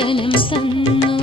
ദർശനം തന്നു.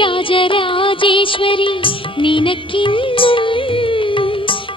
രാജരാജേശ്വരി നിനക്കിന്നും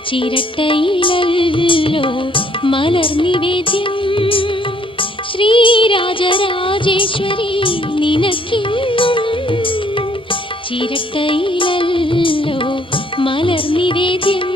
ചിരട്ടയിലല്ലോ മലർനിവേദ്യം. ശ്രീരാജരാജേശ്വരി നിനക്കിന്നും ചിരട്ടയിലല്ലോ മലർനിവേദ്യം.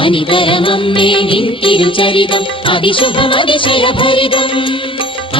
അനിതരമമ്മേ നിൻ തിരുചരിതം അതിശുഭം അതിശയഭരിതം.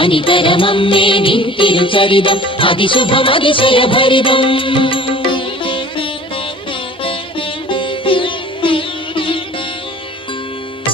അനിതരമമ്മേ നിൻ തിരുചരിതം അതിശുഭം അതിശയഭരിതം.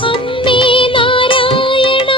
അമ്മേ നാരായണ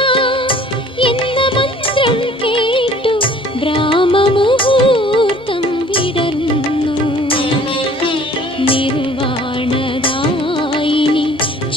എന്ന മന്ത്രം കേട്ടു ബ്രാഹ്മമുഹൂർത്തം വിടർന്നു. നിർവാണദായിനി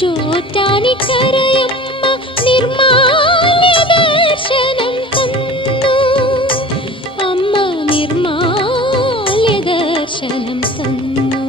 ചോറ്റാനിക്കരയമ്മ നിർമാല്യ ദർശനം തന്നു. അമ്മ നിർമാല്യ ദർശനം തന്നു.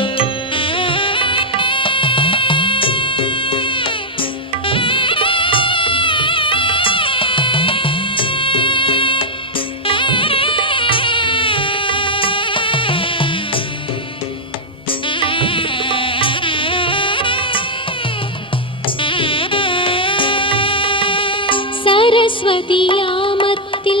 സരസ്വതിയാമത്തിൽ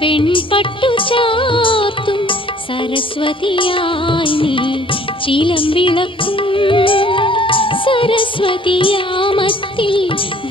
വെൺപട്ടു ചാർത്തും സരസ്വതിയായി നീ ചിലമ്പിളക്കും. സരസ്വതിയാമത്തിൽ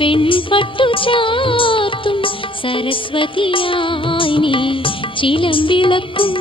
വെൺപട്ടു ചാർത്തും സരസ്വതിയായി നീ ചിലമ്പിളക്കും.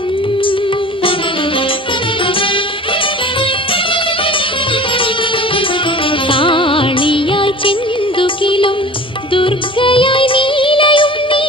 താളിയായി ചെന്തുകിലും ദുർഗയായി നീലയും നീ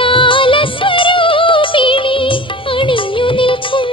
കാലസ്വരൂപിണി അണിഞ്ഞു നിൽക്കും.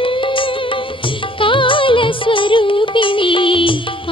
കാലസ്വരൂപിണി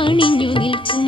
അണിഞ്ഞു നിൽക്കും.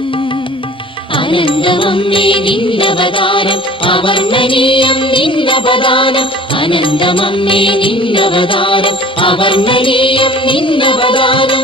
അനന്തമമ്മേ നിന്നവതാരം അവർണ്ണനീയം നിന്നവദാനം. അനന്തമമ്മേ നിന്നവതാരം അവർണ്ണനീയം നിന്നവദാനം.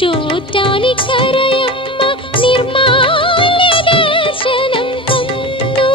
ചോറ്റാനിക്കരയമ്മ നിർമാല്യ ദർശനം തന്നു.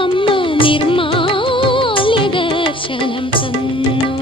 അമ്മ നിർമാല്യ ദർശനം തന്നു.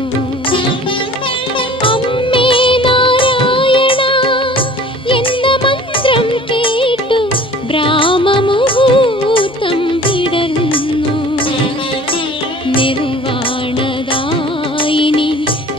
അമ്മേ നാരായണ എന്ന മന്ത്രം കേട്ടു ബ്രാഹ്മമുഹൂർത്തം വിടർന്നു. നിർവാണദായിനി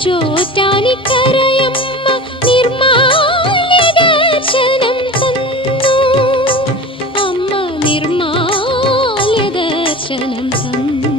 ചോറ്റാനിക്കരയമ്മ നിർമാല്യ ദർശനം തന്നു. അമ്മ നിർമാല്യ ദർശനം തന്നു.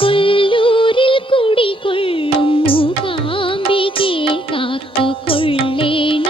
കൊല്ലൂരിൽ കുടികൊള്ളും മൂകാംബികെ കാത്തുകൊള്ളേണം.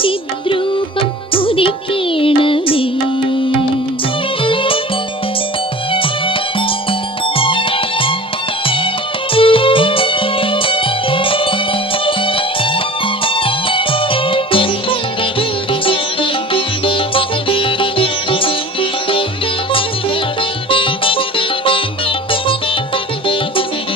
ചിദ്രൂപം ഉദിക്കേണമേ.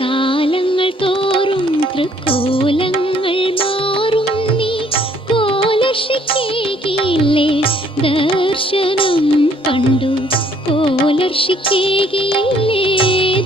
കാലങ്ങൾ തോറും തൃക്കോലങ്ങൾ മാറും നീ കോലർഷിക്കേകില്ലേ ദർശനം കണ്ടു കോലർഷിക്കേകില്ലേ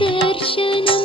ദർശനം.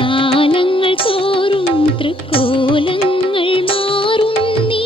കാലങ്ങൾ തോറും തൃക്കോലങ്ങൾ മാറും നീ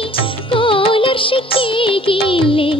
കോലർഷിക്കേകില്ലേ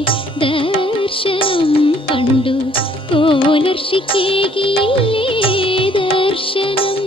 ദർശനം കണ്ടു കോലർഷിക്കേകില്ലേ ദർശനം.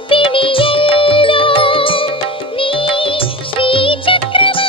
ശിവലിംഗരൂപിണിയല്ലോ നീ ശ്രീചക്രവാസിനിയല്ലോ.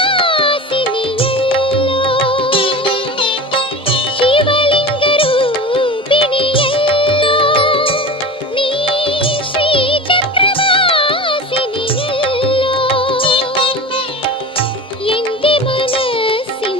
ശിവലിംഗരൂപിണിയല്ലോ നീ ശ്രീചക്രവാസിനിയല്ലോ. എന്റെ മനസ്സിൻ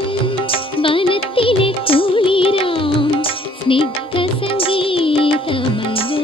വനത്തിലെ കുളിരാം സ്നിഗ്ധ സംഗീതമല്ലോ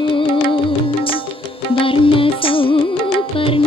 വർണ്ണ സൗപർണികയല്ലോ.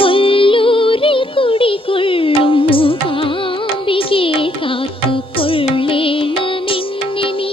കൊല്ലൂരിൽ കുടികൊള്ളും മൂകാംബികെ കാത്തുകൊള്ളേണമെന്നെ നീ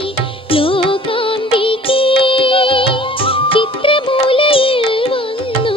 ലോകാംബികേ. ചിത്രമൂലയിൽ വന്നു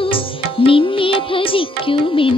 നിന്നെ ഭജിക്കുമെൻ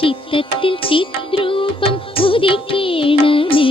ചിത്തത്തിൽ ചിദ്രൂപം ഉദിക്കേണമേ.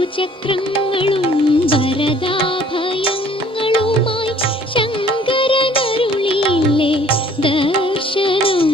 ശംഖുചക്രങ്ങളും വരദാഭയങ്ങളുമായി ശങ്കരനരുളിയില്ലേ ദർശനം.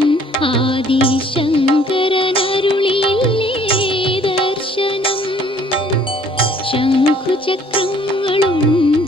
ആദിശങ്കരനരുളിയില്ലേ ദർശനം. ശംഖുചക്രങ്ങളും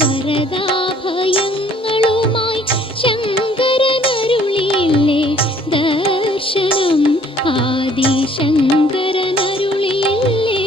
വരദാഭയങ്ങളുമായി ശങ്കരനരുളിയില്ലേ ദർശനം. ആദിശങ്കരനരുളിയില്ലേ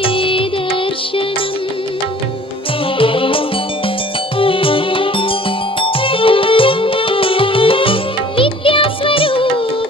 ദർശനം.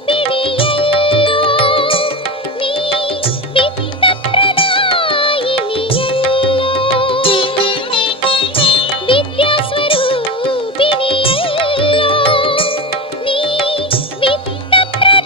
വിദ്യാസ്വരൂപിണിയല്ലോ നീ വിത്തപ്രദായിനിയല്ലോ. വിദ്യാസ്വരൂപിണിയല്ലോ നീ വിത്തപ്രദായിനിയല്ലോ.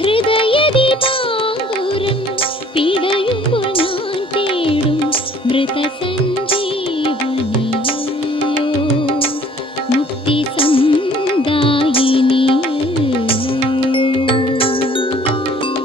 ഹൃദയദീപാങ്കുരം പിടയുമ്പോൾ ഞാൻ തേടും മൃതസഞ്ജീവനിയല്ലോ മുക്തിസന്ദായിനിയല്ലോ.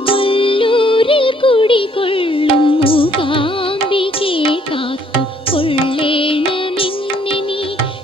കൊല്ലൂരിൽ കുടികൊള്ളും മൂകാംബികെ കാത്തുകൊള്ളേണമെന്നെ നീ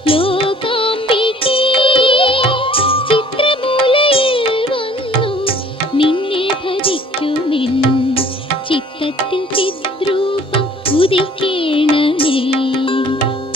ലോകാംബികേ. ചിത്രമൂലയിൽ വന്നു നിന്നെ ഭജിക്കുമെൻ ചിത്തത്തിൽ ചിദ്രൂപം ഉദിക്കേണമേ.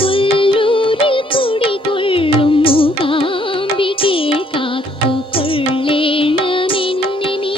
കൊല്ലൂരിൽ കുടികൊള്ളും മൂകാംബികെ കാത്തുകൊള്ളേണമെന്നെ നീ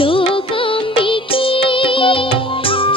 ലോകാംബികേ.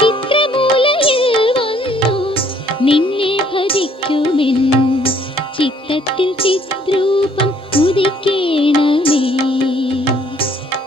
ചിത്രമൂലയിൽ വന്നു നിന്നെ ഭജിക്കുമെൻ ചിത്തത്തിൽ ചിദ്രൂപം ഉദിക്കേണമേ.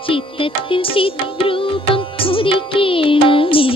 ചിത്തത്തിൽ ചിദ്രൂപം ഉദിക്കേണമേ.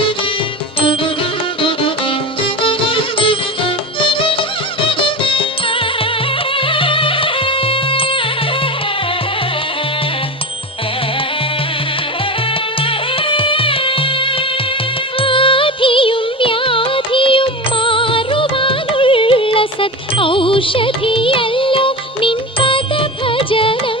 സത് ഔഷധിയല്ലോ നിൻ പദഭജനം.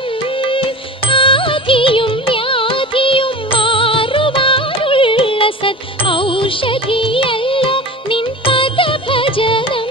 ആധിയും വ്യാധിയും മാറുവാനുള്ള സത് ഔഷധിയല്ലോ നിൻ പദഭജനം.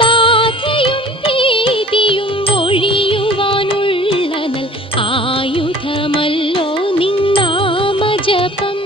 ബാധയും ഭീതിയും ഒഴിയുവാനുള്ള നൽ ആയുധമല്ലോ നിന്നാമജപം.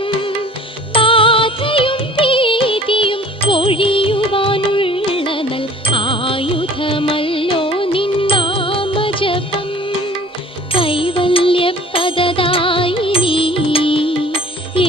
ബാധയും ഭീതിയും ഒഴിയുവാനുള്ള നൽ ആയുധമല്ലോ നിന്നാമജപം. കൈവല്യപദദായിനി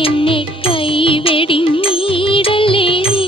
എന്നെ കൈവെടിഞ്ഞിടലേ നീ.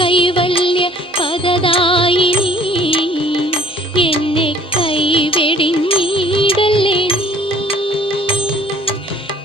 കൈവല്യപദദായിനി എന്നെ കൈവെടിഞ്ഞിടലേ നീ.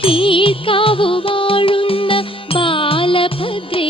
കീഴ്ക്കാവു വാഴുന്ന ബാലഭദ്രേ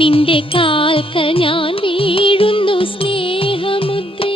നിന്റെ കാൽക്കൽ ഞാൻ വീഴുന്നു സ്നേഹമുദ്രേ.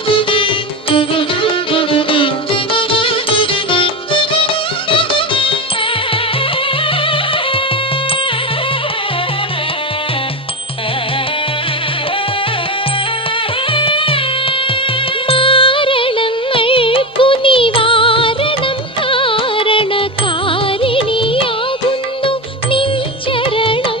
മാരണങ്ങൾക്കു നിവാരണം കാരണകാരിണിയാകുന്നു നിൻ ചരണം.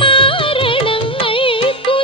മാരണങ്ങൾക്കു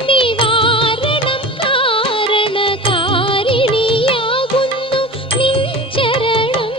നിവാരണം കാരണകാരിണിയാകുന്നു നിൻ ചരണം.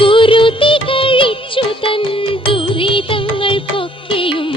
ഗുരുതി കഴിച്ചു തൻ ദുരിതങ്ങൾക്കൊക്കെയും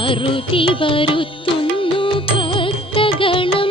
അറുതി വരുത്തുന്നു ഭക്തഗണം.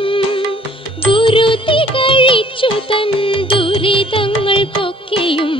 ഗുരുതി കഴിച്ചു തൻ ദുരിതങ്ങൾക്കൊക്കെയും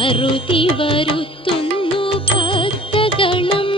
അറുതി വരുത്തുന്നു ഭക്തഗണം.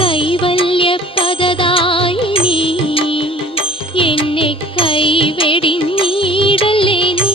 കൈവല്യപദദായിനി എന്നെ കൈവെടിഞ്ഞിടലേ നീ.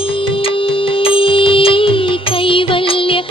കൈവല്യപദദായിനി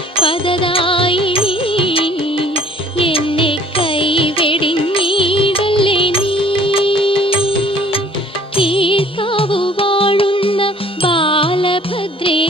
എന്നെ കൈവെടിഞ്ഞിടലേ നീ. കീഴ്ക്കാവു വാഴുന്ന ബാലഭദ്രേ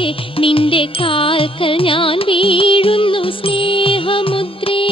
നിന്റെ കാൽക്കൽ ഞാൻ വീഴുന്നു സ്നേഹമുദ്രേ.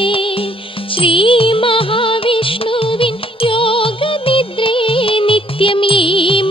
ശ്രീ മഹാവിഷ്ണുവിൻ യോഗനിദ്രേ നിത്യം ഈ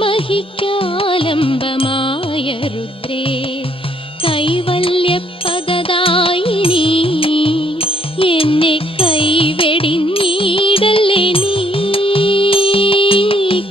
മഹിക്കാലംബമായ രുദ്രേ. കൈവല്യപദദായിനി എന്നെ കൈവെടിഞ്ഞിടലേ നീ.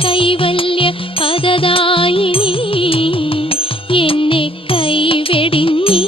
കൈവല്യപദദായിനി എന്നെ കൈവെടിഞ്ഞി